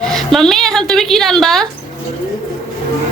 Mummy এখন তুমি কি রান্না?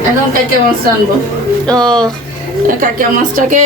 এখন কাঁকড়া মাছ রানবো। ও কাঁকড়া মাছটাকে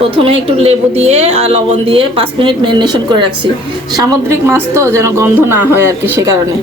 প্রথমে একটু লেবু দিয়ে আর লবণ দিয়ে 5 মিনিট ম্যারিনেশন করে রাখছি। সামুদ্রিক মাছ তো যেন গন্ধ না হয় আর কি, সে কারণে।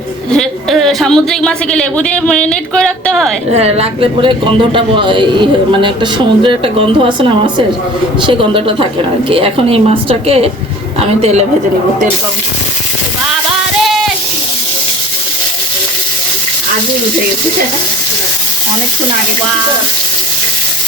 সামুদ্রিক মাছে কি লেবু দিয়ে ম্যারিনেট করে রাখতে হয়? হ্যাঁ, রাখলে পরে গন্ধটা মানে একটা সমুদ্রের একটা গন্ধ আছে না মাছের, সেই গন্ধটা থাকে না আর কি। এখন এই মাছটাকে আমি তেলে ভেজে নেব। তেল কম, বাবা রে, আগুন উঠে গেছে অনেকক্ষণ আগে থেকে তো।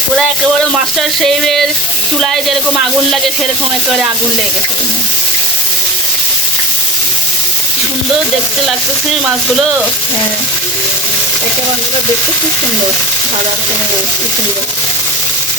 পুরো একেবারে মাস্টার শেফের চুলায় যেরকম আগুন লাগে সেরকম একেবারে আগুন লেগে গেছে। সুন্দর দেখতে লাগতেছে মাছগুলো। হ্যাঁ, কাঁকড়া মাছগুলো দেখতে খুব সুন্দর, সাদা রকমের খুব সুন্দর।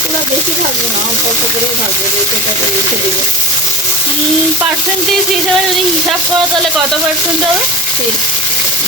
পুরো বেশি ভাজবো না, অল্প অল্প করেই ভাজবো, যেহেতু এটাতে রেখে দিব। পার্সেন্টেজ হিসাবে যদি হিসাব করো তাহলে কত পার্সেন্ট হবে ঠিক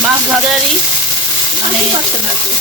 মাছ ভাজারই? 80% আর কি।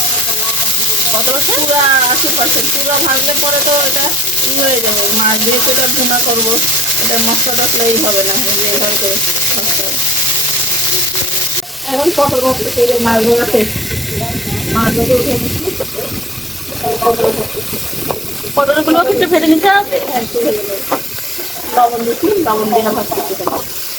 কত পার্সেন্ট? পুরো 80%। পুরো ভাজলে পরে তো এটা ই হয়ে যাবে। মাছ যেহেতু এটা ভুনা করবো, এটা মশলা টসলাই হবে না, এইভাবে করে ভাজতে হবে। এখন পটল ভাজতে করে মাছ ভাজাতে মাছগুলো উঠে নিচ্ছি। পটলগুলো একটু ফেলে নিতে হবে। লবণ দিচ্ছি, লবণ দিয়ে ভাজতে হবে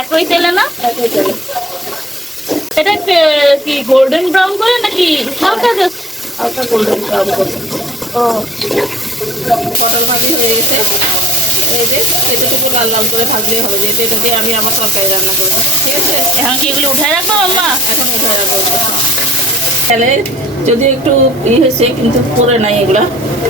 একই তেলে না? একই তেলে। এটা কি গোল্ডেন ব্রাউন করে নাকি হালকা জাস্ট? হালকা গোল্ডেন ব্রাউন করবো। ও পটল ভাজি হয়ে গেছে। এই যে এতটুকু লাল লাল করে ভাজলেই হবে, যেহেতু এটা দিয়ে আমি আমার তরকারি রান্না করবো। ঠিক আছে, এখন কি এগুলো উঠায় রাখবো মাম্মা? এখন উঠে রাখবো। তেলে যদি একটু হয়েছে, কিন্তু পুরো নাই, এগুলা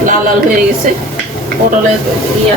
লাল লাল হয়ে গেছে। পটলের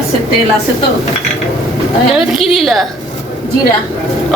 আছে, তেল আছে তো। এটা কি দিলা? জিরা,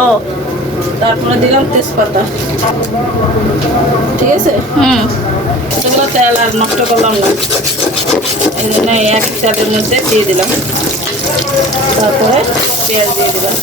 ও তারপরে দিলাম তেজপাতা। ঠিক আছে, এগুলো তেল আর নষ্ট করলাম না, এই জন্য এক তেলের মধ্যে দিয়ে দিলাম। তারপরে পেঁয়াজ দিয়ে দিলাম।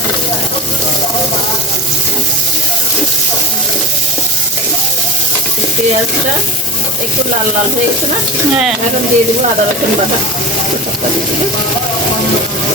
পেঁয়াজটা একটু লাল লাল হয়ে গেছে না? হ্যাঁ। এখন দিয়ে দিব আদা রসুন বাটা।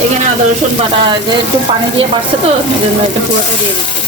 এখানে আদা রসুন বাটা যে একটু পানি দিয়ে বাড়ছে তো, এই জন্য এটা পুরোটা দিয়ে দিচ্ছি।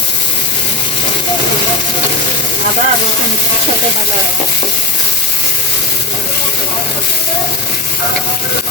আদা আর রসুন একসাথে বাটা।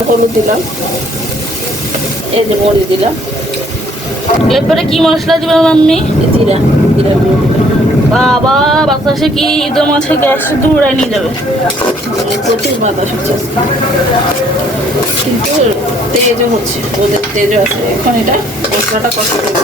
হলুদ দিলাম, এই যে মরিচ দিলাম, এরপরে কি মশলা দিবা মাম্মি? জিরা জিরা দিয়ে দিলাম। বাবা বাতাসে কি ঈদের মাঝে গ্যাস দূরাই নিয়ে যাবে। প্রচুর বাতাস হচ্ছে আজকে। কিন্তু তেজও হচ্ছে, ওদের তেজও আছে। এখন এটা মশলাটা কষে দেবো।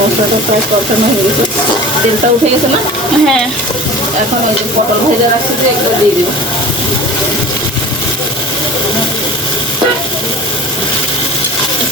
মশলাটা প্রায় কষানো হয়ে গেছে, তেলটা উঠে গেছে না? হ্যাঁ। এখন ওই যে পটল ভেজে রাখছি যে এগুলো দিয়ে দিব।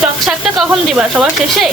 টক শাকটা কখন দিবা? সবার শেষে?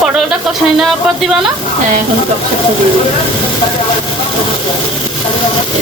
পটলটা কষাই নেওয়ার পর দিবা না? হ্যাঁ, এখন টক শাকটা দিয়ে দিব।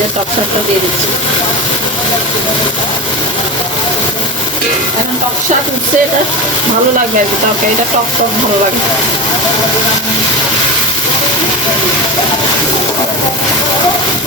এই টক শাকটা দিয়ে দিচ্ছি। এখন টক শাক উঠছে, এটা ভালো লাগবে আর কি, তরকারিটা টক টক ভালো লাগে।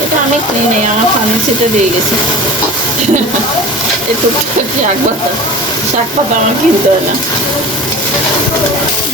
এটা আমি কিনে নেই, আমার ফার্মেসিতে দিয়ে গেছে। একটু শাক পাতা, শাক পাতা আমার কিনতে হয় না।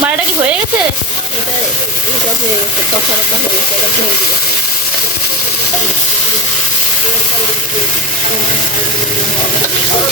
মায়েরা কি হয়ে গেছে? এটা এটা হয়ে গেছে, তরকারিটা হয়ে গেছে। এটা তেল দিব।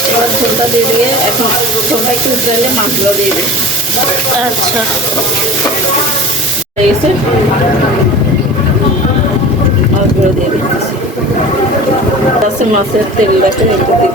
এবার ঝোলটা দিয়ে দিয়ে, এখন ঝোলটা একটু উঠলে মাছগুলো দিয়ে দিই। আচ্ছা। হয়ে গেছে, মাছগুলো দিয়ে দিচ্ছি। আছে মাছের তেলটাকে একটু দিই,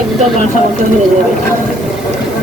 একদম মাখা মাখা হয়ে যাবে।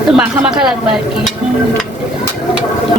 তো মাখা মাখা লাগবে আর কি।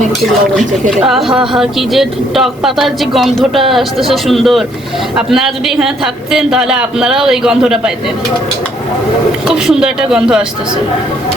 একটু লবণ চেখে দেখি। আহা হা, কি যে টক পাতার যে গন্ধটা আসতেছে সুন্দর। আপনারা যদি এখানে থাকতেন তাহলে আপনারাও এই গন্ধটা পাইতেন। খুব সুন্দর একটা গন্ধ আসতেছে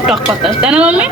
টক পাতার, তাই না মাম্মি?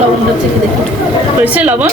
লবণটা চেখে দেখি। হয়েছে লবণ?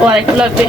ও আরেকটু লাগবে।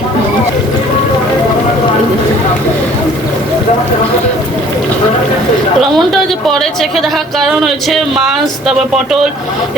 লবণটা ওই যে পরে চেখে দেখার কারণ হয়েছে মাছ তারপর পটল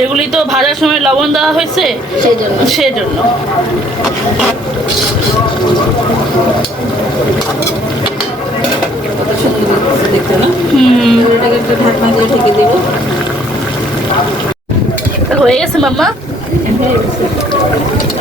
এগুলি তো ভাজার সময় লবণ দেওয়া হয়েছে, সেই জন্য। সুন্দর দেখতে না। হুম, এবার এটাকে একটা ঢাকনা দিয়ে ঢেকে দেবো। হয়ে গেছে মাম্মা। হয়ে গেছে।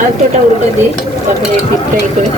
আর তো এটা উল্টে দিই, তারপরে এই পিঠটা ই করে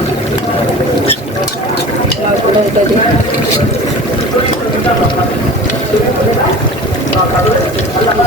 মাছগুলো উল্টে দিই।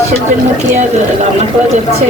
কিসের জন্য কি আর রান্না করা যাচ্ছে?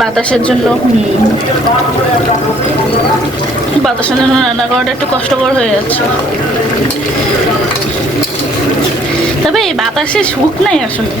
বাতাসের জন্য। বাতাসের জন্য রান্না করাটা একটু কষ্টকর হয়ে যাচ্ছে। তবে এই বাতাসে সুখ নাই আসলে,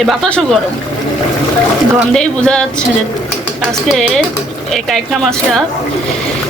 এই বাতাসও গরম। গন্ধেই বোঝা যাচ্ছে যে আজকে এই কাইকনা মাছটা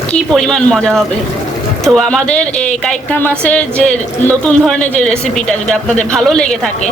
কি পরিমাণ মজা হবে। তো আমাদের এই কাইকনা মাছের যে নতুন ধরনের যে রেসিপিটা যদি আপনাদের ভালো লেগে থাকে,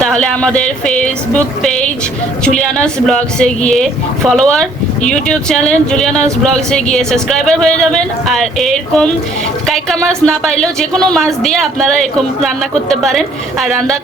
তাহলে আমাদের ফেসবুক পেজ জুলিয়ানাস ব্লগসে গিয়ে ফলোয়ার, ইউটিউব চ্যানেল জুলিয়ানাস ব্লগসে গিয়ে সাবস্ক্রাইবার হয়ে যাবেন। আর এরকম কাইকা মাছ না পাইলেও যে কোনো মাছ দিয়ে আপনারা এরকম রান্না করতে পারেন। আর রান্না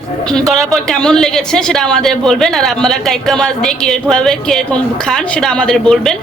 করার পর কেমন লেগেছে সেটা আমাদের বলবেন। আর আপনারা কাইকা মাছ দিয়ে কীভাবে কীরকম খান সেটা আমাদের বলবেন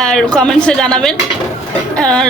আর কমেন্টসে জানাবেন। আর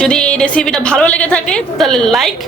যদি এই রেসিপিটা ভালো লেগে থাকে তাহলে লাইক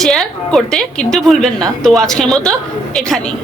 শেয়ার করতে কিন্তু ভুলবেন না। তো আজকের মতো এখানেই।